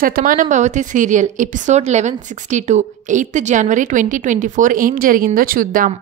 Shatamanam Bhavati serial episode 1162 8th January 2024 ఏం జరిగిందో చూద్దాం.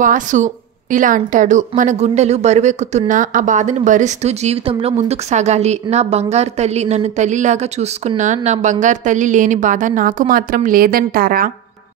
వాసు ఇలా అంటాడు, మన గుండెలు బరువెక్కుతున్నా ఆ బాధను భరిస్తూ జీవితంలో ముందుకు సాగాలి. నా బంగారు తల్లి నన్ను తల్లిలాగా చూసుకున్నా నా బంగారు తల్లి లేని బాధ నాకు మాత్రం లేదంటారా?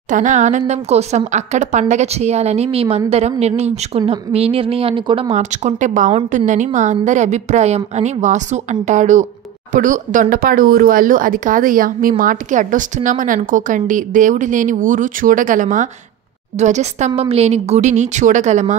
తన ఆనందం కోసం అక్కడ పండగ చేయాలని మేమందరం నిర్ణయించుకున్నాం. మీ నిర్ణయాన్ని కూడా మార్చుకుంటే బాగుంటుందని మా అందరి అభిప్రాయం అని వాసు అంటాడు. అప్పుడు దొండపాడు ఊరు వాళ్ళు, అది కాదయ్యా, మీ మాటకి అడ్డొస్తున్నామని అనుకోకండి. దేవుడి లేని ఊరు చూడగలమా? ధ్వజస్తంభం లేని గుడిని చూడగలమా?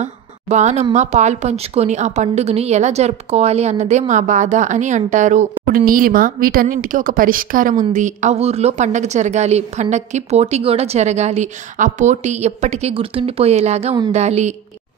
బానమ్మ పాలు పంచుకొని ఆ పండుగను ఎలా జరుపుకోవాలి అన్నదే మా బాధ అని అంటారు. ఇప్పుడు నీలిమ, వీటన్నింటికి ఒక పరిష్కారం ఉంది. ఆ ఊర్లో పండగ జరగాలి, పండగకి పోటీ కూడా జరగాలి. ఆ పోటీ ఎప్పటికీ గుర్తుండిపోయేలాగా ఉండాలి.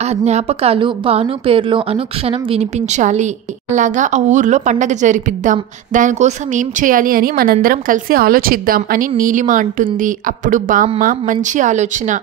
ఆ జ్ఞాపకాలు భాను పేరులో అనుక్షణం వినిపించాలి. అలాగా ఆ ఊర్లో పండగ జరిపిద్దాం. దానికోసం ఏం చేయాలి అని మనందరం కలిసి ఆలోచిద్దాం అని నీలిమ అంటుంది. అప్పుడు బామ్మ, మంచి ఆలోచన.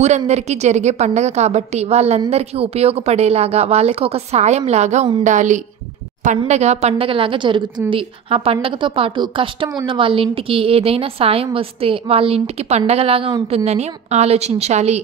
ఊరందరికీ జరిగే పండగ కాబట్టి వాళ్ళందరికీ ఉపయోగపడేలాగా వాళ్ళకి ఒక సాయంలాగా ఉండాలి. పండగలాగా జరుగుతుంది. ఆ పండగతో పాటు కష్టం ఉన్న వాళ్ళ ఇంటికి ఏదైనా సాయం వస్తే వాళ్ళ ఇంటికి పండగలాగా ఉంటుందని ఆలోచించాలి.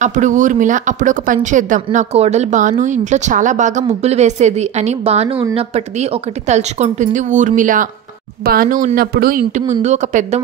అప్పుడు ఊర్మిళ, అప్పుడు ఒక పని చేద్దాం. నా కోడలు భాను ఇంట్లో చాలా బాగా ముగ్గులు వేసేది అని భాను ఉన్నప్పటిది ఒకటి తలుచుకుంటుంది ఊర్మిళ. భాను ఉన్నప్పుడు ఇంటి ముందు ఒక పెద్ద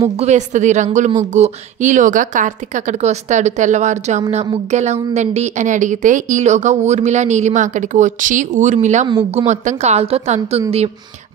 ముగ్గు వేస్తుంది, రంగుల ముగ్గు. ఈలోగా కార్తిక్ అక్కడికి వస్తాడు. తెల్లవారుజామున ముగ్గు ఎలా ఉందండి అని అడిగితే ఈలోగా ఊర్మిళ నీలిమ అక్కడికి వచ్చి ఊర్మిళ ముగ్గు మొత్తం కాలుతో తంతుంది.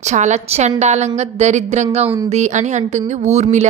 చాలా చండాలంగా దరిద్రంగా ఉంది అని అంటుంది ఊర్మిళ.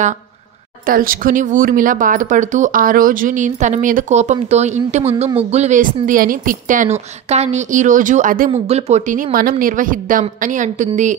తలుచుకుని ఊర్మిళ బాధపడుతూ, ఆ రోజు నేను తన మీద కోపంతో ఇంటి ముందు ముగ్గులు వేసింది అని తిట్టాను, కానీ ఈరోజు అదే ముగ్గుల పోటీని మనం నిర్వహిద్దాం అని అంటుంది.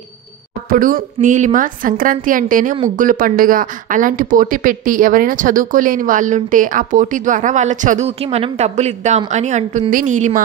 అప్పుడు నీలిమ, సంక్రాంతి అంటేనే ముగ్గుల పండుగ. అలాంటి పోటీ పెట్టి ఎవరైనా చదువుకోలేని వాళ్ళుంటే ఆ పోటీ ద్వారా వాళ్ళ చదువుకి మనం డబ్బులు ఇద్దాం అని అంటుంది నీలిమ.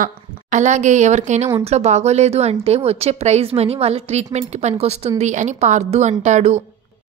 అలాగే ఎవరికైనా ఒంట్లో బాగోలేదు అంటే వచ్చే ప్రైజ్ మనీ వాళ్ళ ట్రీట్మెంట్కి పనికొస్తుంది అని పార్దు అంటాడు.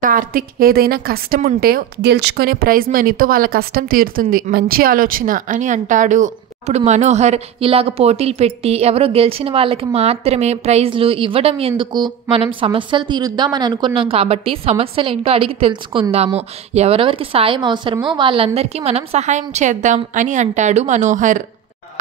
కార్తిక్, ఏదైనా కష్టం ఉంటే గెలుచుకునే ప్రైజ్ మనీతో వాళ్ళ కష్టం తీరుతుంది, మంచి ఆలోచన అని అంటాడు. అప్పుడు మనోహర్, ఇలాగ పోటీలు పెట్టి ఎవరో గెలిచిన వాళ్ళకి మాత్రమే ప్రైజ్లు ఇవ్వడం ఎందుకు? మనం సమస్యలు తీరుద్దామని అనుకున్నాం కాబట్టి సమస్యలు ఏంటో అడిగి తెలుసుకుందాము. ఎవరెవరికి సాయం అవసరమో వాళ్ళందరికీ మనం సహాయం చేద్దాం అని అంటాడు మనోహర్.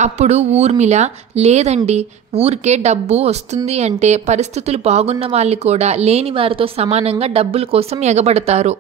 అప్పుడు ఊర్మిళ, లేదండి, ఊరికే డబ్బు వస్తుంది అంటే పరిస్థితులు బాగున్న వాళ్ళు కూడా లేని వారితో సమానంగా డబ్బుల కోసం ఎగబడతారు.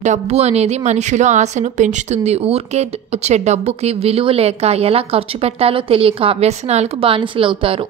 డబ్బు అనేది మనిషిలో ఆశను పెంచుతుంది. ఊరికే వచ్చే డబ్బుకి విలువ లేక ఎలా ఖర్చు పెట్టాలో తెలియక వ్యసనాలకు బానిసలవుతారు.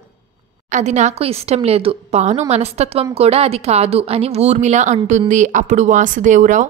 అది నాకు ఇష్టం లేదు. భాను మనస్తత్వం కూడా అది కాదు అని ఊర్మిళ అంటుంది. అప్పుడు వాసుదేవరావు,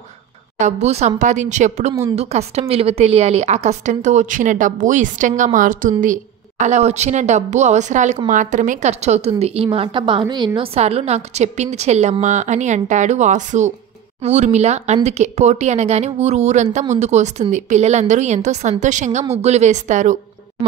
డబ్బు సంపాదించేప్పుడు ముందు కష్టం విలువ తెలియాలి. ఆ కష్టంతో వచ్చిన డబ్బు ఇష్టంగా మారుతుంది. అలా వచ్చిన డబ్బు అవసరాలకు మాత్రమే ఖర్చు అవుతుంది. ఈ మాట భాను ఎన్నోసార్లు నాకు చెప్పింది చెల్లమ్మ అని అంటాడు వాసు. ఊర్మిళ, అందుకే పోటీ అనగానే ఊరంతా ముందుకు వస్తుంది. పిల్లలందరూ ఎంతో సంతోషంగా ముగ్గులు వేస్తారు.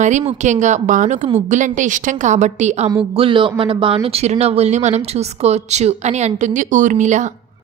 మరీ ముఖ్యంగా భానుకి ముగ్గులంటే ఇష్టం కాబట్టి ఆ ముగ్గుల్లో మన భాను చిరునవ్వుల్ని మనం చూసుకోవచ్చు అని అంటుంది ఊర్మిళ.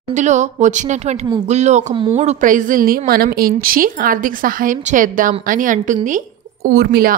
అందులో వచ్చినటువంటి ముగ్గుల్లో ఒక 3 ప్రైజుల్ని మనం ఎంచి ఆర్థిక సహాయం చేద్దాం అని అంటుంది ఊర్మిళ.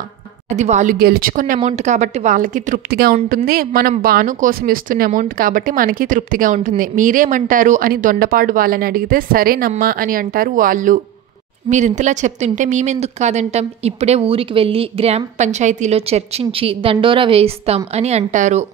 అది వాళ్ళు గెలుచుకున్న అమౌంట్ కాబట్టి వాళ్ళకి తృప్తిగా ఉంటుంది, మనం భాను కోసం ఇస్తున్న అమౌంట్ కాబట్టి మనకి తృప్తిగా ఉంటుంది. మీరేమంటారు అని దొండపాడు వాళ్ళని అడిగితే సరేనమ్మా అని అంటారు వాళ్ళు. మీరు ఇంతలా చెప్తుంటే మేమెందుకు కాదంటాం, ఇప్పుడే ఊరికి వెళ్ళి గ్రామ పంచాయతీలో చర్చించి దండోరా వేయిస్తాం అని అంటారు.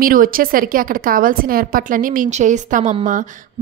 మీరు వచ్చేసరికి అక్కడ కావాల్సిన ఏర్పాట్లన్నీ మేము చేయిస్తామమ్మా.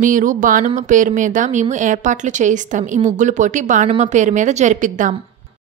మీరు బానమ్మ పేరు మీద మేము ఏర్పాట్లు చేయిస్తాం. ఈ ముగ్గుల పోటీ బానమ్మ పేరు మీద జరిపిద్దాం.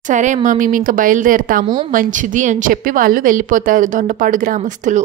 సరే అమ్మా, మేము ఇంకా బయలుదేరతాము, మంచిది అని చెప్పి వాళ్ళు వెళ్ళిపోతారు దొండపాడు గ్రామస్తులు.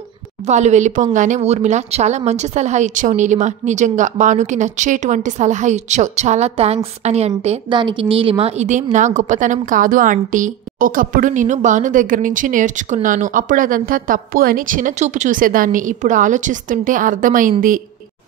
వాళ్ళు వెళ్ళిపోగానే ఊర్మిళ, చాలా మంచి సలహా ఇచ్చావు నీలిమ, నిజంగా భానుకి నచ్చేటువంటి సలహా ఇచ్చావు, చాలా థ్యాంక్స్ అని అంటే దానికి నీలిమ, ఇదేం నా గొప్పతనం కాదు ఆంటీ, ఒకప్పుడు నేను భాను దగ్గర నుంచి నేర్చుకున్నాను. అప్పుడు అదంతా తప్పు అని చిన్న చూపు చూసేదాన్ని. ఇప్పుడు ఆలోచిస్తుంటే అర్థమైంది.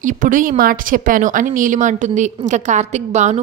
ఇప్పుడు ఈ మాట చెప్పాను అని నీలిమ అంటుంది. ఇంకా కార్తిక్ భాను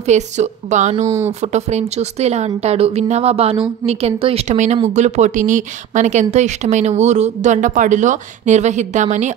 ఫోటో ఫ్రేమ్ చూస్తూ ఇలా అంటాడు, విన్నావా భాను, నీకెంతో ఇష్టమైన ముగ్గుల పోటీని మనకెంతో ఇష్టమైన ఊరు దొండపాడులో నిర్వహిద్దామని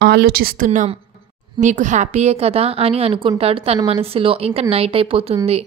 ఆలోచిస్తున్నాం. నీకు హ్యాపీయే కదా అని అనుకుంటాడు తన మనసులో. ఇంకా నైట్ అయిపోతుంది.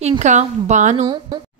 ఇంకా భాను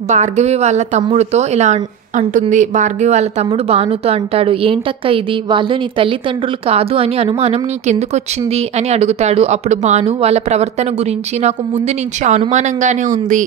భార్గవి వాళ్ళ తమ్ముడితో ఇలా అంటుంది. భార్గవి వాళ్ళ తమ్ముడు భానుతో అంటాడు, ఏంటక్క ఇది, వాళ్ళు నీ తల్లిదండ్రులు కాదు అని అనుమానం నీకెందుకు వచ్చింది అని అడుగుతాడు. అప్పుడు భాను, వాళ్ళ ప్రవర్తన గురించి నాకు ముందు నుంచి అనుమానంగానే ఉంది,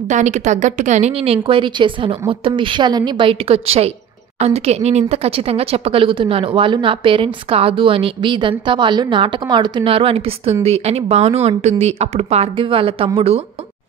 దానికి తగ్గట్టుగానే నేను ఎంక్వైరీ చేశాను, మొత్తం విషయాలన్నీ బయటకు వచ్చాయి, అందుకే నేను ఇంత ఖచ్చితంగా చెప్పగలుగుతున్నాను వాళ్ళు నా పేరెంట్స్ కాదు అని, ఇదంతా వాళ్ళు నాటకం ఆడుతున్నారు అనిపిస్తుంది అని భాను అంటుంది. అప్పుడు భార్గవి వాళ్ళ తమ్ముడు,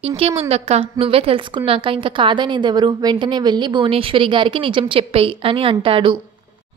ఇంకేముందక్క, నువ్వే తెలుసుకున్నాక ఇంకా కాదనేదెవరు, వెంటనే వెళ్ళి భువనేశ్వరి గారికి నిజం చెప్పేయి అని అంటాడు.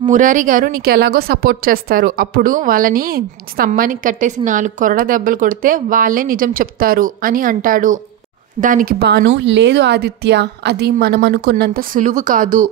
మురారి గారు నీకు ఎలాగో సపోర్ట్ చేస్తారు, అప్పుడు వాళ్ళని స్తంభానికి కట్టేసి 4 కొరడ దెబ్బలు కొడితే వాళ్ళే నిజం చెప్తారు అని అంటాడు. దానికి భాను, లేదు ఆదిత్య, అది మనం అనుకున్నంత సులువు కాదు,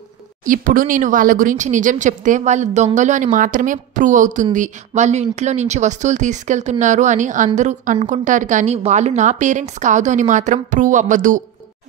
ఇప్పుడు నేను వాళ్ళ గురించి నిజం చెప్తే వాళ్ళు దొంగలు అని మాత్రమే ప్రూవ్ అవుతుంది, వాళ్ళు ఇంట్లో నుంచి వస్తువులు తీసుకెళ్తున్నారు అని అందరూ అనుకుంటారు కానీ వాళ్ళు నా పేరెంట్స్ కాదు అని మాత్రం ప్రూవ్ అవ్వదు.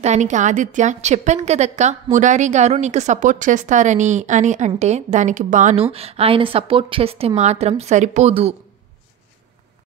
దానికి ఆదిత్య, చెప్పాను కదక్క మురారి గారు నీకు సపోర్ట్ చేస్తారని అని అంటే, దానికి భాను, ఆయన సపోర్ట్ చేస్తే మాత్రం సరిపోదు,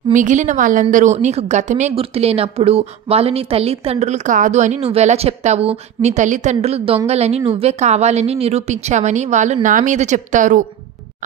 మిగిలిన వాళ్ళందరూ నీకు గతమే గుర్తులేనప్పుడు వాళ్ళు నీ తల్లిదండ్రులు కాదు అని నువ్వెలా చెప్తావు, నీ తల్లిదండ్రులు దొంగలని నువ్వే కావాలని నిరూపించావని వాళ్ళు నా మీద చెప్తారు,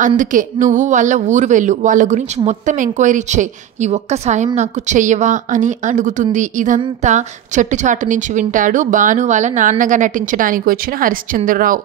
అందుకే నువ్వు వాళ్ళ ఊరు వెళ్ళు, వాళ్ళ గురించి మొత్తం ఎంక్వైరీ చేయి, ఈ ఒక్క సాయం నాకు చెయ్యవా అని అడుగుతుంది. ఇదంతా చెట్టుచాటు నుంచి వింటాడు భాను వాళ్ళ నాన్నగా నటించడానికి వచ్చిన హరిశ్చంద్రరావు.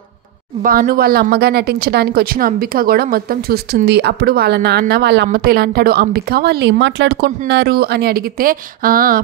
భాను వాళ్ళ అమ్మగా నటించడానికి వచ్చిన అంబిక కూడా మొత్తం చూస్తుంది. అప్పుడు వాళ్ళ నాన్న వాళ్ళ అమ్మతో ఇలా అంటాడు, అంబిక వాళ్ళు ఏం మాట్లాడుకుంటున్నారు అని అడిగితే,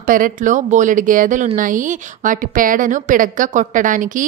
పెరట్లో బోలెడు గేదెలు ఉన్నాయి, వాటి పేడను పిడగ్గా కొట్టడానికి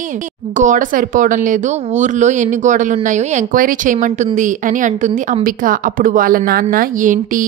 గోడ సరిపోవడం లేదు, ఊర్లో ఎన్ని గోడలు ఉన్నాయో ఎంక్వైరీ చేయమంటుంది అని అంటుంది అంబిక. అప్పుడు వాళ్ళ నాన్న, ఏంటి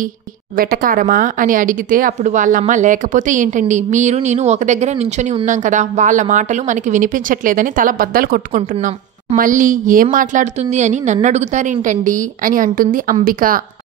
వెటకారమా అని అడిగితే, అప్పుడు వాళ్ళమ్మ, లేకపోతే ఏంటండి, మీరు నేను ఒక దగ్గర నించొని ఉన్నాం కదా, వాళ్ళ మాటలు మనకి వినిపించట్లేదని తల బద్దలు కొట్టుకుంటున్నాం, మళ్ళీ ఏం మాట్లాడుతుంది అని నన్ను అడుగుతారేంటండి అని అంటుంది అంబిక.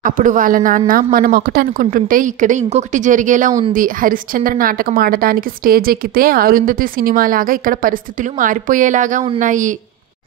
అప్పుడు వాళ్ళ నాన్న, మనం ఒకటి అనుకుంటుంటే ఇక్కడ ఇంకొకటి జరిగేలా ఉంది, హరిశ్చంద్ర నాటకం ఆడటానికి స్టేజ్ ఎక్కితే అరుంధతి సినిమా లాగా ఇక్కడ పరిస్థితులు మారిపోయేలాగా ఉన్నాయి,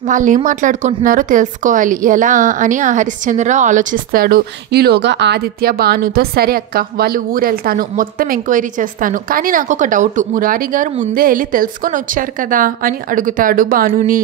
వాళ్ళు ఏం మాట్లాడుకుంటున్నారో తెలుసుకోవాలి, ఎలా అని ఆ హరిశ్చంద్రరావు ఆలోచిస్తాడు. ఈలోగా ఆదిత్య భానుతో, సరే అక్క వాళ్ళు ఊరెళ్తాను, మొత్తం ఎంక్వైరీ చేస్తాను, కానీ నాకు ఒక డౌట్, మురారి గారు ముందే వెళ్ళి తెలుసుకొని వచ్చారు కదా అని అడుగుతాడు భానుని.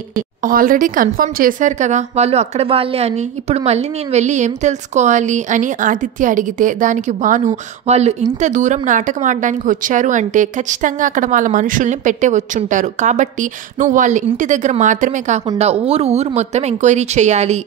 ఆల్రెడీ కన్ఫర్మ్ చేశారు కదా వాళ్ళు అక్కడ వాళ్ళే అని, ఇప్పుడు మళ్ళీ నేను వెళ్ళి ఏం తెలుసుకోవాలి అని ఆదిత్య అడిగితే, దానికి భాను, వాళ్ళు ఇంత దూరం నాటకం ఆడడానికి వచ్చారు అంటే ఖచ్చితంగా అక్కడ వాళ్ళ మనుషుల్ని పెట్టే వచ్చుంటారు, కాబట్టి నువ్వు వాళ్ళ ఇంటి దగ్గర మాత్రమే కాకుండా ఊరు మొత్తం ఎంక్వైరీ చేయాలి,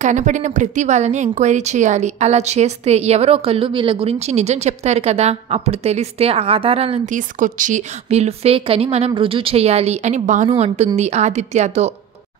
కనపడిన ప్రతి వాళ్ళని ఎంక్వైరీ చేయాలి, అలా చేస్తే ఎవరో ఒకళ్ళు వీళ్ళ గురించి నిజం చెప్తారు కదా, అప్పుడు తెలిస్తే ఆధారాలను తీసుకొచ్చి వీళ్ళు ఫేక్ అని మనం రుజువు చేయాలి అని భాను అంటుంది ఆదిత్యతో.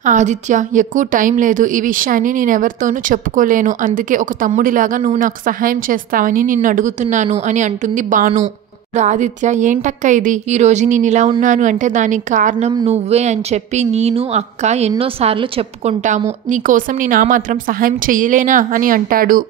ఆదిత్య, ఎక్కువ టైం లేదు, ఈ విషయాన్ని నేను ఎవరితోనూ చెప్పుకోలేను, అందుకే ఒక తమ్ముడిలాగా నువ్వు నాకు సహాయం చేస్తావని నిన్ను అడుగుతున్నాను అని అంటుంది భాను. ఆదిత్య, ఏంటక్క ఇది, ఈరోజు నేను ఇలా ఉన్నాను అంటే దానికి కారణం నువ్వే అని చెప్పి నేను అక్క ఎన్నోసార్లు చెప్పుకుంటాము, నీకోసం నేను ఆ మాత్రం సహాయం చెయ్యలేనా అని అంటాడు.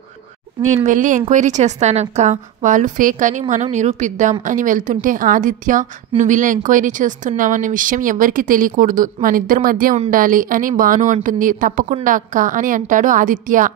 నేను వెళ్ళి ఎంక్వైరీ చేస్తానక్క, వాళ్ళు ఫేక్ అని మనం నిరూపిద్దాం అని వెళ్తుంటే, ఆదిత్య నువ్వు ఇలా ఎంక్వైరీ చేస్తున్నావు అనే విషయం ఎవరికి తెలియకూడదు, మన ఇద్దరి మధ్య ఉండాలి అని భాను అంటుంది. తప్పకుండా అక్క అని అంటాడు ఆదిత్య.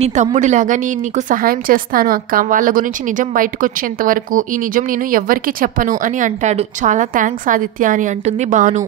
నీ తమ్ముడిలాగా నీకు సహాయం చేస్తాను అక్క, వాళ్ళ గురించి నిజం బయటకు వచ్చేంత వరకు ఈ నిజం నేను ఎవ్వరికీ చెప్పను అని అంటాడు. చాలా థ్యాంక్స్ ఆదిత్య అని అంటుంది భాను.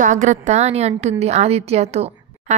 జాగ్రత్త అని అంటుంది ఆదిత్యతో.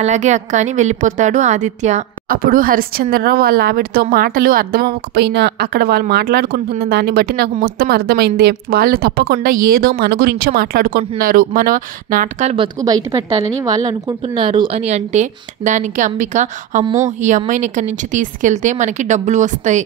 అలాగే అక్క అని వెళ్ళిపోతాడు ఆదిత్య. అప్పుడు హరిశ్చంద్రరావు వాళ్ళ ఆవిడతో, మాటలు అర్థం అవ్వకపోయినా అక్కడ వాళ్ళు మాట్లాడుకుంటున్న దాన్ని బట్టి నాకు మొత్తం అర్థమైందే, వాళ్ళు తప్పకుండా ఏదో మన గురించే మాట్లాడుకుంటున్నారు, మన నాటకాలు బతుకు బయట పెట్టాలని వాళ్ళు అనుకుంటున్నారు అని అంటే, దానికి అంబిక, అమ్మో ఈ అమ్మాయిని ఇక్కడి నుంచి తీసుకెళ్తే మనకి డబ్బులు వస్తాయి,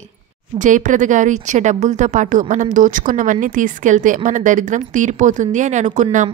జయప్రద గారు ఇచ్చే డబ్బులతో పాటు మనం దోచుకున్నవన్నీ తీసుకెళ్తే మన దరిద్రం తీరిపోతుంది అని అనుకున్నాం,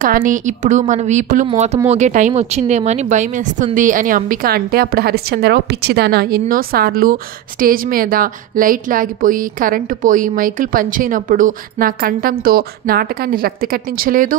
కానీ ఇప్పుడు మన వీపులు మోతమోగే టైం వచ్చిందేమో అని భయం వేస్తుంది అని అంబిక అంటే, అప్పుడు హరిశ్చంద్రరావు, పిచ్చిదానా, ఎన్నోసార్లు స్టేజ్ మీద లైట్ లాగిపోయి కరెంటు పోయి మైకులు పంచైనప్పుడు నా కంఠంతో నాటకాన్ని రక్తి కట్టించలేదు,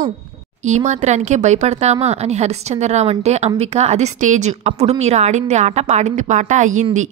ఈ మాత్రానికే భయపడతామా అని హరిశ్చంద్రరావు అంటే, అంబిక అది స్టేజ్, అప్పుడు మీరు ఆడింది ఆట పాడింది పాట అయ్యింది,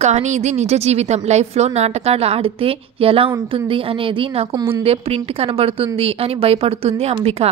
కానీ ఇది నిజ జీవితం, లైఫ్లో నాటకాలు ఆడితే ఎలా ఉంటుంది అనేది నాకు ముందే ప్రింట్ కనబడుతుంది అని భయపడుతుంది అంబిక.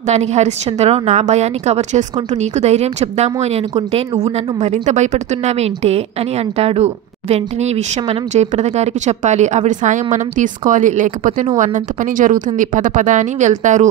దానికి హరిశ్చంద్రరావు, నా భయాన్ని కవర్ చేసుకుంటూ నీకు ధైర్యం చెప్దాము అని అనుకుంటే నువ్వు నన్ను మరింత భయపెడుతున్నావేంటే అని అంటాడు. వెంటనే ఈ విషయం మనం జయప్రద గారికి చెప్పాలి, ఆవిడ సాయం మనం తీసుకోవాలి, లేకపోతే నువ్వు అన్నంత పని జరుగుతుంది, పద పద అని వెళ్తారు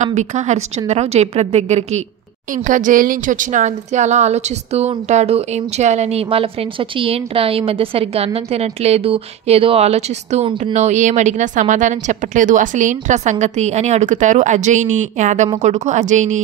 అంబిక హరిశ్చంద్రరావు జయప్రద దగ్గరికి. ఇంకా జైలు నుంచి వచ్చిన ఆదిత్య అలా ఆలోచిస్తూ ఉంటాడు ఏం చేయాలని. వాళ్ళ ఫ్రెండ్స్ వచ్చి ఏంట్రా ఈ మధ్య సరిగ్గా అన్నం తినట్లేదు, ఏదో ఆలోచిస్తూ ఉంటున్నావు, ఏం అడిగినా సమాధానం చెప్పట్లేదు, అసలు ఏంట్రా సంగతి అని అడుగుతారు అజయ్ని, యాదమ్మ కొడుకు అజయ్ని.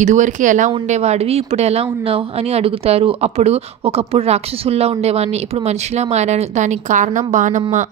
ఇదివరకు ఎలా ఉండేవాడివి ఇప్పుడు ఎలా ఉన్నావు అని అడుగుతారు. అప్పుడు ఒకప్పుడు రాక్షసుల్లా ఉండేవాడిని, ఇప్పుడు మనిషిలా మారాను, దానికి కారణం బాణమ్మ.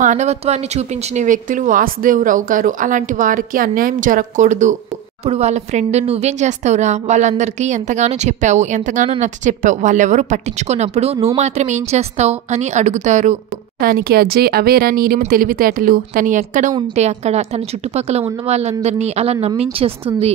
మానవత్వాన్ని చూపించిన వ్యక్తులు వాసుదేవరావు గారు, అలాంటి వారికి అన్యాయం జరగకూడదు. అప్పుడు వాళ్ళ ఫ్రెండ్ నువ్వేం చేస్తావురా, వాళ్ళందరికీ ఎంతగానో చెప్పావు, ఎంతగానో నచ్చ చెప్పావు, వాళ్ళెవరూ పట్టించుకున్నప్పుడు నువ్వు మాత్రం ఏం చేస్తావు అని అడుగుతారు. దానికి అజయ్ అవేరా నీలిమ తెలివితేటలు, తను ఎక్కడ ఉంటే అక్కడ తన చుట్టుపక్కల ఉన్న వాళ్ళందరినీ అలా నమ్మించేస్తుంది,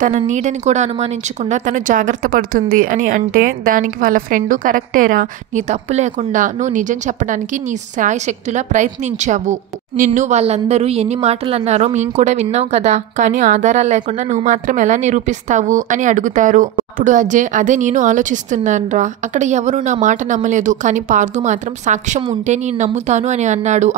తన నీడని కూడా అనుమానించకుండా తను జాగ్రత్త పడుతుంది అని అంటే దానికి వాళ్ళ ఫ్రెండు కరెక్టేరా, నీ తప్పు లేకుండా నువ్వు నిజం చెప్పడానికి నీ శాయశక్తులా ప్రయత్నించావు, నిన్ను వాళ్ళందరూ ఎన్ని మాటలు అన్నారో మేము కూడా విన్నాం కదా, కానీ ఆధారాలు లేకుండా నువ్వు మాత్రం ఎలా నిరూపిస్తావు అని అడుగుతారు. అప్పుడు అజయ్ అదే నేను ఆలోచిస్తున్నానురా, అక్కడ ఎవరు నా మాట నమ్మలేదు, కానీ పార్దు మాత్రం సాక్ష్యం ఉంటే నేను నమ్ముతాను అని అన్నాడు,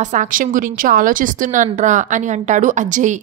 ఆ సాక్ష్యం గురించి ఆలోచిస్తున్నానురా అని అంటాడు అజయ్.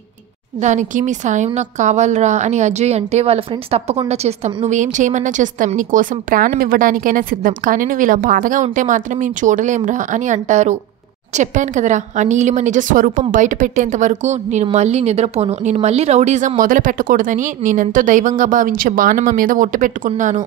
దానికి మీ సాయం నాకు కావాలరా అని అజయ్ అంటే వాళ్ళ ఫ్రెండ్స్ తప్పకుండా చేస్తాం, నువ్వేం చేయమన్నా చేస్తాం, నీ కోసం ప్రాణం ఇవ్వడానికైనా సిద్ధం, కానీ నువ్వు ఇలా బాధగా ఉంటే మాత్రం మేము చూడలేంరా అని అంటారు. చెప్పాను కదరా, ఆ నీలిమ నిజ స్వరూపం బయట పెట్టేంత వరకు నేను మళ్ళీ నిద్రపోను, నేను మళ్ళీ రౌడీజం మొదలు పెట్టకూడదని నేనెంతో దైవంగా భావించే బాణమ్మ మీద ఒట్టు పెట్టుకున్నాను,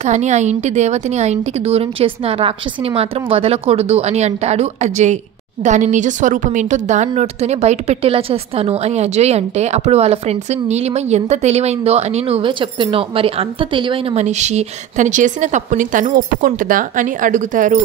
కానీ ఆ ఇంటి దేవతని ఆ ఇంటికి దూరం చేసిన ఆ రాక్షసిని మాత్రం వదలకూడదు అని అంటాడు అజయ్. దాని నిజ స్వరూపం ఏంటో దాని నోటితోనే బయట పెట్టేలా చేస్తాను అని అజయ్ అంటే అప్పుడు వాళ్ళ ఫ్రెండ్స్ నీలిమ ఎంత తెలివైందో అని నువ్వే చెప్తున్నావు, మరి అంత తెలివైన మనిషి తను చేసిన తప్పుని తను ఒప్పుకుంటుందా అని అడుగుతారు.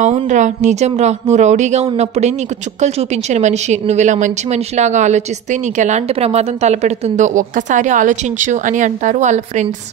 అవునరా, నిజంరా, నువ్వు రౌడీగా ఉన్నప్పుడే నీకు చుక్కలు చూపించిన మనిషి, నువ్వు ఇలా మంచి మనిషిలాగా ఆలోచిస్తే నీకు ఎలాంటి ప్రమాదం తలపెడుతుందో ఒక్కసారి ఆలోచించు అని అంటారు వాళ్ళ ఫ్రెండ్స్.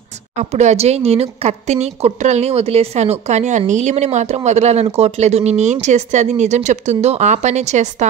అప్పుడు అజయ్ నేను కత్తిని కుట్రల్ని వదిలేశాను, కానీ ఆ నీలిమని మాత్రం వదలాలనుకోవట్లేదు, నేనేం చేస్తే అది నిజం చెప్తుందో ఆ పనే చేస్తా,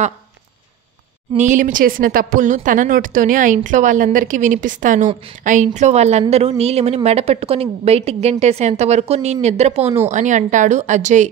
నీలిమ చేసిన తప్పులను తన నోటితోనే ఆ ఇంట్లో వాళ్ళందరికీ వినిపిస్తాను, ఆ ఇంట్లో వాళ్ళందరూ నీలిమని మెడ పెట్టుకొని బయటికి గెంటేసేంత వరకు నేను నిద్రపోను అని అంటాడు అజయ్.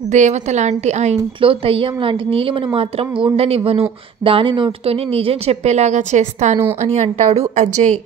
దేవత లాంటి ఆ ఇంట్లో దయ్యం లాంటి నీలిమని మాత్రం ఉండనివ్వను, దాని నోటితోనే నిజం చెప్పేలాగా చేస్తాను అని అంటాడు అజయ్.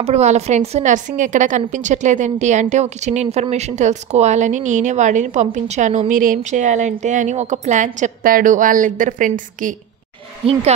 అప్పుడు వాళ్ళ ఫ్రెండ్స్ నర్సింగ్ ఎక్కడా కనిపించట్లేదేంటి అంటే ఒక చిన్న ఇన్ఫర్మేషన్ తెలుసుకోవాలని నేనే వాడిని పంపించాను, మీరేం చేయాలంటే అని ఒక ప్లాన్ చెప్తాడు వాళ్ళిద్దరు ఫ్రెండ్స్కి. ఇంకా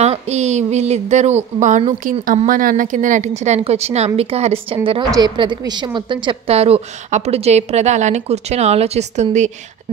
వీళ్ళిద్దరూ భానుకి అమ్మ నాన్న కింద నటించడానికి వచ్చిన అంబిక హరిశ్చంద్రరావు జయప్రదకి విషయం మొత్తం చెప్తారు. అప్పుడు జయప్రద అలానే కూర్చొని ఆలోచిస్తుంది.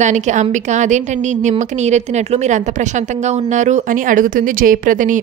దానికి అంబిక అదేంటండి నిమ్మకి నీరెత్తినట్లు మీరు అంత ప్రశాంతంగా ఉన్నారు అని అడుగుతుంది జయప్రదని.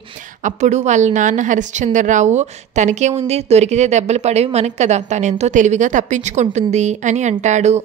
అప్పుడు వాళ్ళ నాన్న హరిశ్చంద్రరావు తనకే ఉంది, దొరికితే దెబ్బలు పడేవి మనకు కదా, తనెంతో తెలివిగా తప్పించుకుంటుంది అని అంటాడు.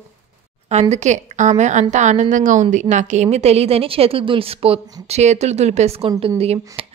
అందుకే ఆమె అంత ఆనందంగా ఉంది, నాకేమీ తెలియదని చేతులు దులిపేసుకుంటుంది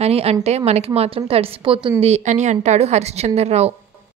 అని అంటే మనకి మాత్రం తడిసిపోతుంది అని అంటాడు హరిశ్చంద్రరావు.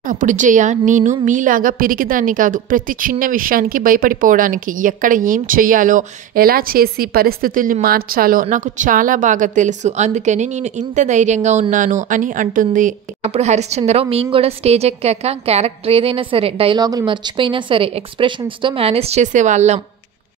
అప్పుడు జయ నేను మీలాగా పిరికిదాన్ని కాదు, ప్రతి చిన్న విషయానికి భయపడిపోవడానికి, ఎక్కడ ఏం చెయ్యాలో ఎలా చేసి పరిస్థితుల్ని మార్చాలో నాకు చాలా బాగా తెలుసు, అందుకని నేను ఇంత ధైర్యంగా ఉన్నాను అని అంటుంది. అప్పుడు హరిశ్చంద్రరావు మేము కూడా స్టేజ్ ఎక్కాక క్యారెక్టర్ ఏదైనా సరే డైలాగులు మర్చిపోయినా సరే ఎక్స్ప్రెషన్స్తో మేనేజ్ చేసేవాళ్ళం,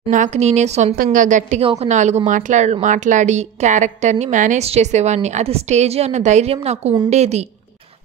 నాకు నేనే సొంతంగా గట్టిగా ఒక 4 మాట్లాడి క్యారెక్టర్ని మేనేజ్ చేసేవాడిని, అది స్టేజ్ అన్న ధైర్యం నాకు ఉండేది.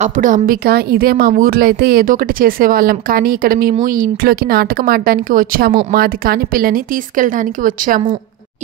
అప్పుడు అంబిక ఇదే మా ఊర్లో అయితే ఏదో ఒకటి చేసేవాళ్ళం, కానీ ఇక్కడ మేము ఈ ఇంట్లోకి నాటకం ఆడడానికి వచ్చాము, మాది కాని పిల్లని తీసుకెళ్ళడానికి వచ్చాము,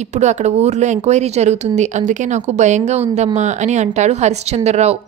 ఇప్పుడు అక్కడ ఊర్లో ఎంక్వైరీ జరుగుతుంది, అందుకే నాకు భయంగా ఉందమ్మా అని అంటాడు హరిశ్చంద్రరావు.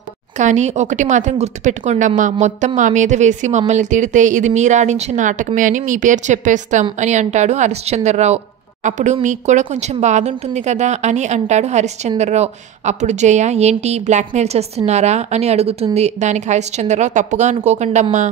కానీ ఒకటి మాత్రం గుర్తుపెట్టుకోండమ్మా, మొత్తం మా మీద వేసి మమ్మల్ని తిడితే ఇది మీరాడించిన నాటకమే అని మీ పేరు చెప్పేస్తాం అని అంటాడు హరిశ్చంద్రరావు. అప్పుడు మీకు కూడా కొంచెం బాధ ఉంటుంది కదా అని అంటాడు హరిశ్చంద్రరావు. అప్పుడు జయ ఏంటి బ్లాక్మెయిల్ చేస్తున్నారా అని అడుగుతుంది. దానికి హరిశ్చంద్రరావు తప్పుగా అనుకోకండమ్మా,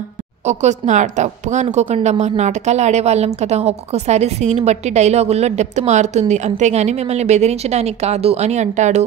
నాటకాలు ఆడేవాళ్ళం కదా, ఒక్కొక్కసారి సీన్ బట్టి డైలాగుల్లో డెప్త్ మారుతుంది, అంతేగాని మిమ్మల్ని బెదిరించడానికి కాదు అని అంటాడు.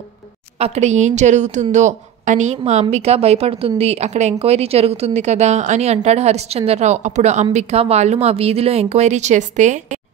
అక్కడ ఏం జరుగుతుందో అని మా అంబిక భయపడుతుంది, అక్కడ ఎంక్వైరీ జరుగుతుంది కదా అని అంటాడు హరిశ్చంద్రరావు. అప్పుడు అంబిక వాళ్ళు మా వీధిలో ఎంక్వైరీ చేస్తే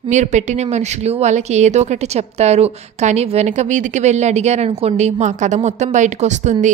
మీరు పెట్టిన మనుషులు వాళ్ళకి ఏదో ఒకటి చెప్తారు, కానీ వెనక వీధికి వెళ్ళి అడిగారనుకోండి మా కథ మొత్తం బయటకు వస్తుంది,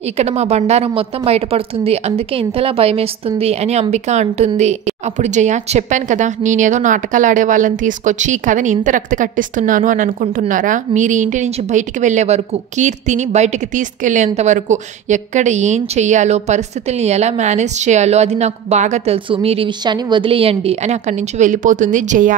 ఇక్కడ మా బండారం మొత్తం బయటపడుతుంది, అందుకే ఇంతలా భయమేస్తుంది అని అంబిక అంటుంది. అప్పుడు జయ, చెప్పాను కదా నేనేదో నాటకాలు ఆడే వాళ్ళని తీసుకొచ్చి ఈ కథని ఇంత రక్త కట్టిస్తున్నాను అని అనుకుంటున్నారా? మీరు ఇంటి నుంచి బయటికి వెళ్ళే వరకు, కీర్తిని బయటికి తీసుకెళ్లేంత వరకు ఎక్కడ ఏం చెయ్యాలో, పరిస్థితుల్ని ఎలా మేనేజ్ చేయాలో అది నాకు బాగా తెలుసు. మీరు ఈ విషయాన్ని వదిలేయండి అని అక్కడి నుంచి వెళ్ళిపోతుంది జయ.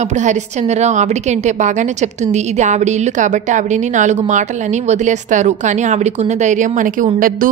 అప్పుడు హరిశ్చంద్రరావు ఆవిడికంటే బాగానే చెప్తుంది, ఇది ఆవిడ ఇల్లు కాబట్టి ఆవిడని 4 మాటలని వదిలేస్తారు, కానీ ఆవిడికున్న ధైర్యం మనకి ఉండద్దు.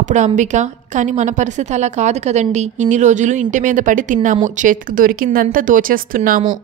అప్పుడు అంబిక, కానీ మన పరిస్థితి అలా కాదు కదండి, ఇన్ని రోజులు ఇంటి మీద పడి తిన్నాము, చేతికి దొరికిందంతా దోచేస్తున్నాము,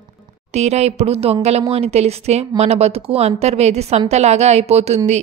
తీరా ఇప్పుడు దొంగలము అని తెలిస్తే మన బతుకు అంతర్వేది సంతలాగా అయిపోతుంది.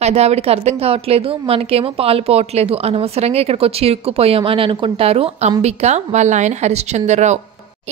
అది ఆవిడికి అర్థం కావట్లేదు, మనకేమో పాలు పోవట్లేదు, అనవసరంగా ఇక్కడికి వచ్చి ఇరుక్కుపోయాం అని అనుకుంటారు అంబిక వాళ్ళ ఆయన హరిశ్చంద్రరావు.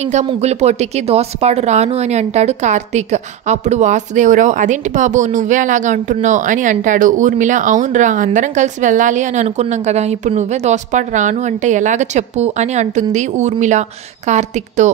ఇంకా ముగ్గుల పోటీకి దోసపాడు రాను అని అంటాడు కార్తీక్. అప్పుడు వాసుదేవరావు, అదేంటి బాబు నువ్వే అలాగా అంటున్నావు అని అంటాడు. ఊర్మిళ, అవునరా అందరం కలిసి వెళ్ళాలి అని అనుకున్నాం కదా, ఇప్పుడు నువ్వే దోసపాడు రాను అంటే ఎలాగ చెప్పు అని అంటుంది ఊర్మిళ కార్తీక్తో.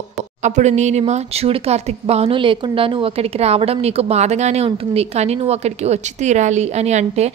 అప్పుడు నీలిమ, చూడు కార్తీక్, భాను లేకుండా నువ్వు అక్కడికి రావడం నీకు బాధగానే ఉంటుంది, కానీ నువ్వు అక్కడికి వచ్చి తీరాలి అని అంటే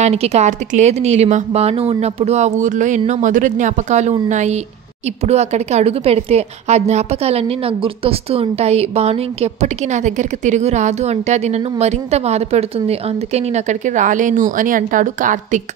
దానికి కార్తీక్, లేదు నీలిమ, భాను ఉన్నప్పుడు ఆ ఊర్లో ఎన్నో మధుర జ్ఞాపకాలు ఉన్నాయి, ఇప్పుడు అక్కడికి అడుగు పెడితే ఆ జ్ఞాపకాలన్నీ నాకు గుర్తొస్తూ ఉంటాయి, భాను ఇంకెప్పటికీ నా దగ్గరికి తిరిగి రాదు అంటే అది నన్ను మరింత బాధ పెడుతుంది, అందుకే నేను అక్కడికి రాలేను అని అంటాడు కార్తీక్.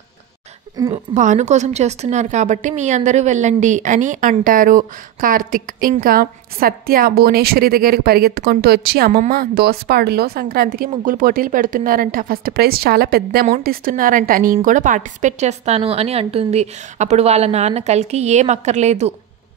భాను కోసం చేస్తున్నారు కాబట్టి మీ అందరూ వెళ్ళండి అని అంటారు కార్తీక్. ఇంకా సత్య భువనేశ్వరి దగ్గరికి పరిగెత్తుకుంటూ వచ్చి, అమ్మమ్మ దోసపాడులో సంక్రాంతికి ముగ్గులు పోటీలు పెడుతున్నారంట, ఫస్ట్ ప్రైజ్ చాలా పెద్ద అమౌంట్ ఇస్తున్నారంట, నేను కూడా పార్టిసిపేట్ చేస్తాను అని అంటుంది. అప్పుడు వాళ్ళ నాన్న కలికి, ఏం అక్కర్లేదు,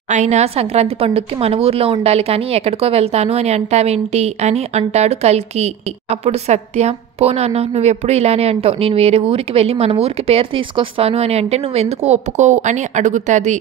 అయినా సంక్రాంతి పండుగకి మన ఊర్లో ఉండాలి కానీ ఎక్కడికో వెళ్తాను అని అంటావేంటి అని అంటాడు కల్కి. అప్పుడు సత్య, పో నాన్న నువ్వెప్పుడు ఇలానే అంటావు, నేను వేరే ఊరికి వెళ్ళి మన ఊరికి పేరు తీసుకొస్తాను అని అంటే నువ్వెందుకు ఒప్పుకోవు అని అడుగుతుంది.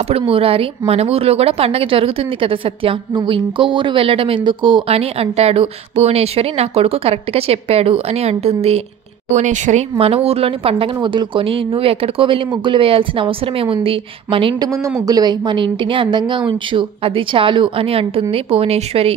అప్పుడు మురారి, మన ఊరిలో కూడా పండగ జరుగుతుంది కదా సత్య, నువ్వు ఇంకో ఊరు వెళ్ళడం ఎందుకు అని అంటాడు. భువనేశ్వరి, నా కొడుకు కరెక్ట్గా చెప్పాడు అని అంటుంది. భువనేశ్వరి, మన ఊర్లోని పండగను వదులుకొని నువ్వు ఎక్కడికో వెళ్ళి ముగ్గులు వేయాల్సిన అవసరం ఏముంది, మన ఇంటి ముందు ముగ్గులు వేయి, మన ఇంటిని అందంగా ఉంచు, అది చాలు అని అంటుంది భువనేశ్వరి.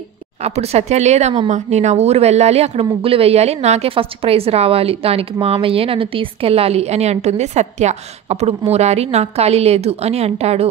అప్పుడు సత్య, లేదమ్మమ్మ, నేను ఆ ఊరు వెళ్ళాలి, అక్కడ ముగ్గులు వేయాలి, నాకే ఫస్ట్ ప్రైజ్ రావాలి, దానికి మామయ్యే నన్ను తీసుకెళ్ళాలి అని అంటుంది సత్య. అప్పుడు మురారి, నాకు ఖాళీ లేదు అని అంటాడు.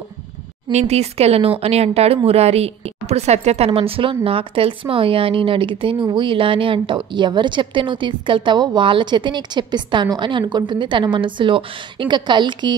నేను తీసుకెళ్ళను అని అంటాడు మురారి. అప్పుడు సత్య తన మనసులో, నాకు తెలుసు మావయ్య, నేను అడిగితే నువ్వు ఇలానే అంటావు, ఎవరు చెప్తే నువ్వు తీసుకెళ్తావో వాళ్ళ చేతే నీకు చెప్పిస్తాను అని అనుకుంటుంది తన మనసులో. ఇంకా కల్కి,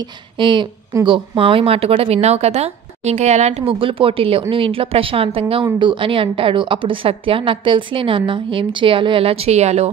ఇంగో మావయ్య మాట కూడా విన్నావు కదా, ఇంకా ఎలాంటి ముగ్గులు పోటీ లేవు, నువ్వు ఇంట్లో ప్రశాంతంగా ఉండు అని అంటాడు. అప్పుడు సత్య, నాకు తెలుసులే నాన్న, ఏం చేయాలో ఎలా చేయాలో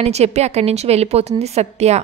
అని చెప్పి అక్కడి నుంచి వెళ్ళిపోతుంది సత్య.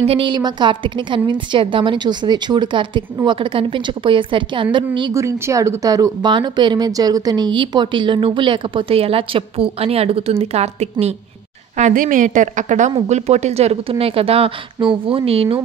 ఇంకా నీలిమ కార్తిక్ని కన్విన్స్ చేద్దామని చూస్తుంది. చూడు కార్తిక్, నువ్వు అక్కడ కనిపించకపోయేసరికి అందరూ నీ గురించి అడుగుతారు, భాను పేరు మీద జరుగుతున్న ఈ పోటీల్లో నువ్వు లేకపోతే ఎలా చెప్పు అని అడుగుతుంది కార్తిక్ని. అది మేటర్, అక్కడ ముగ్గులు పోటీలు జరుగుతున్నాయి కదా, నువ్వు నేను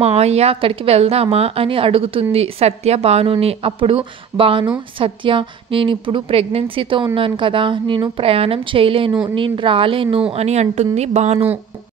మావయ్య అక్కడికి వెళ్దామా అని అడుగుతుంది సత్య భానుని. అప్పుడు భాను, సత్య, నేను ఇప్పుడు ప్రెగ్నెన్సీతో ఉన్నాను కదా, నేను ప్రయాణం చేయలేను, నేను రాలేను అని అంటుంది భాను.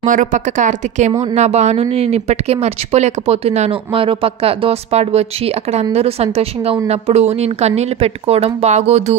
మరోపక్క కార్తిక్ ఏమో, నా భానుని నేను ఇప్పటికే మర్చిపోలేకపోతున్నాను, మరోపక్క దోసపాడు వచ్చి అక్కడ అందరూ సంతోషంగా ఉన్నప్పుడు నేను కన్నీళ్లు పెట్టుకోవడం బాగోదు,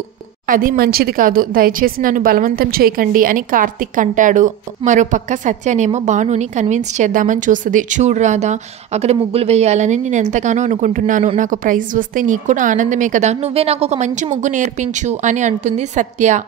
అది మంచిది కాదు, దయచేసి నన్ను బలవంతం చేయకండి అని కార్తిక్ అంటాడు. మరోపక్క సత్యనేమో భానుని కన్విన్స్ చేద్దామని చూస్తుంది. చూడు రాదా, అక్కడ ముగ్గులు వేయాలని నేను ఎంతగానో అనుకుంటున్నాను, నాకు ప్రైజ్ వస్తే నీకు కూడా ఆనందమే కదా, నువ్వే నాకు ఒక మంచి ముగ్గు నేర్పించు అని అంటుంది సత్య.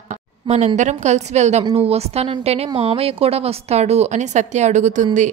మనందరం కలిసి వెళ్దాం, నువ్వు వస్తానంటేనే మావయ్య కూడా వస్తాడు అని సత్య అడుగుతుంది.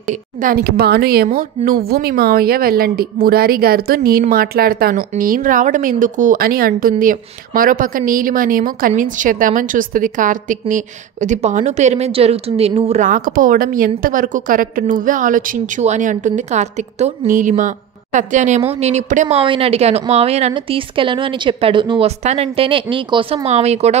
దానికి భాను ఏమో, నువ్వు మీ మావయ్య వెళ్ళండి, మురారి గారితో నేను మాట్లాడతాను, నేను రావడం ఎందుకు అని అంటుంది. మరోపక్క నీలిమనేమో కన్విన్స్ చేద్దామని చూస్తుంది కార్తిక్ని. ఇది భాను పేరు మీద జరుగుతుంది, నువ్వు రాకపోవడం ఎంతవరకు కరెక్ట్, నువ్వే ఆలోచించు అని అంటుంది కార్తిక్తో నీలిమ. సత్యనేమో, నేను ఇప్పుడే మావయ్యని అడిగాను, మావయ్య నన్ను తీసుకెళ్ళను అని చెప్పాడు, నువ్వు వస్తానంటేనే నీ కోసం మావయ్య కూడా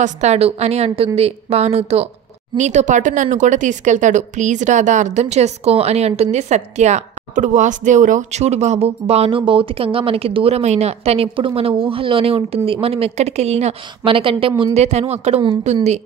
వస్తాడు అని అంటుంది భానుతో. నీతో పాటు నన్ను కూడా తీసుకెళ్తాడు, ప్లీజ్ రాధా అర్థం చేసుకో అని అంటుంది సత్య. అప్పుడు వాసుదేవరావు, చూడు బాబు, భాను భౌతికంగా మనకి దూరమైన తను ఎప్పుడు మన ఊహల్లోనే ఉంటుంది, మనం ఎక్కడికి వెళ్ళినా మనకంటే ముందే తను అక్కడ ఉంటుంది.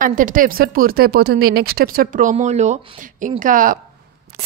అంతటితో ఎపిసోడ్ పూర్తయిపోతుంది. నెక్స్ట్ ఎపిసోడ్ ప్రోమోలో ఇంకా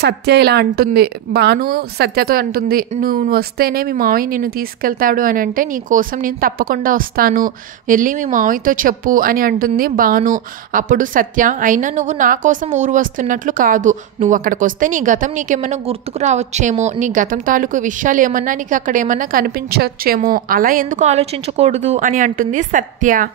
సత్య ఇలా అంటుంది, భాను సత్యతో అంటుంది, నువ్వు వస్తేనే మీ మావయ్య నిన్ను తీసుకెళ్తాడు అని అంటే నీ కోసం నేను తప్పకుండా వస్తాను, వెళ్ళి మీ మావయ్యతో చెప్పు అని అంటుంది భాను. అప్పుడు సత్య, అయినా నువ్వు నా కోసం ఊరు వస్తున్నట్లు కాదు, నువ్వు అక్కడికి వస్తే నీ గతం నీకేమన్నా గుర్తుకు రావచ్చేమో, నీ గతం తాలూకు విషయాలు ఏమన్నా నీకు అక్కడ ఏమన్నా కనిపించవచ్చేమో, అలా ఎందుకు ఆలోచించకూడదు అని అంటుంది సత్య.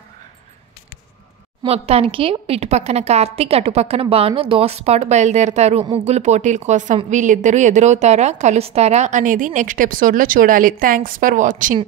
మొత్తానికి ఇటు పక్కన కార్తీక్, అటు పక్కన భాను దోసపాటు బయలుదేరతారు ముగ్గులు పోటీల కోసం. వీళ్ళిద్దరూ ఎదురవుతారా, కలుస్తారా అనేది నెక్స్ట్ ఎపిసోడ్లో చూడాలి. Thanks for watching.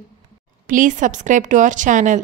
Please subscribe to our channel.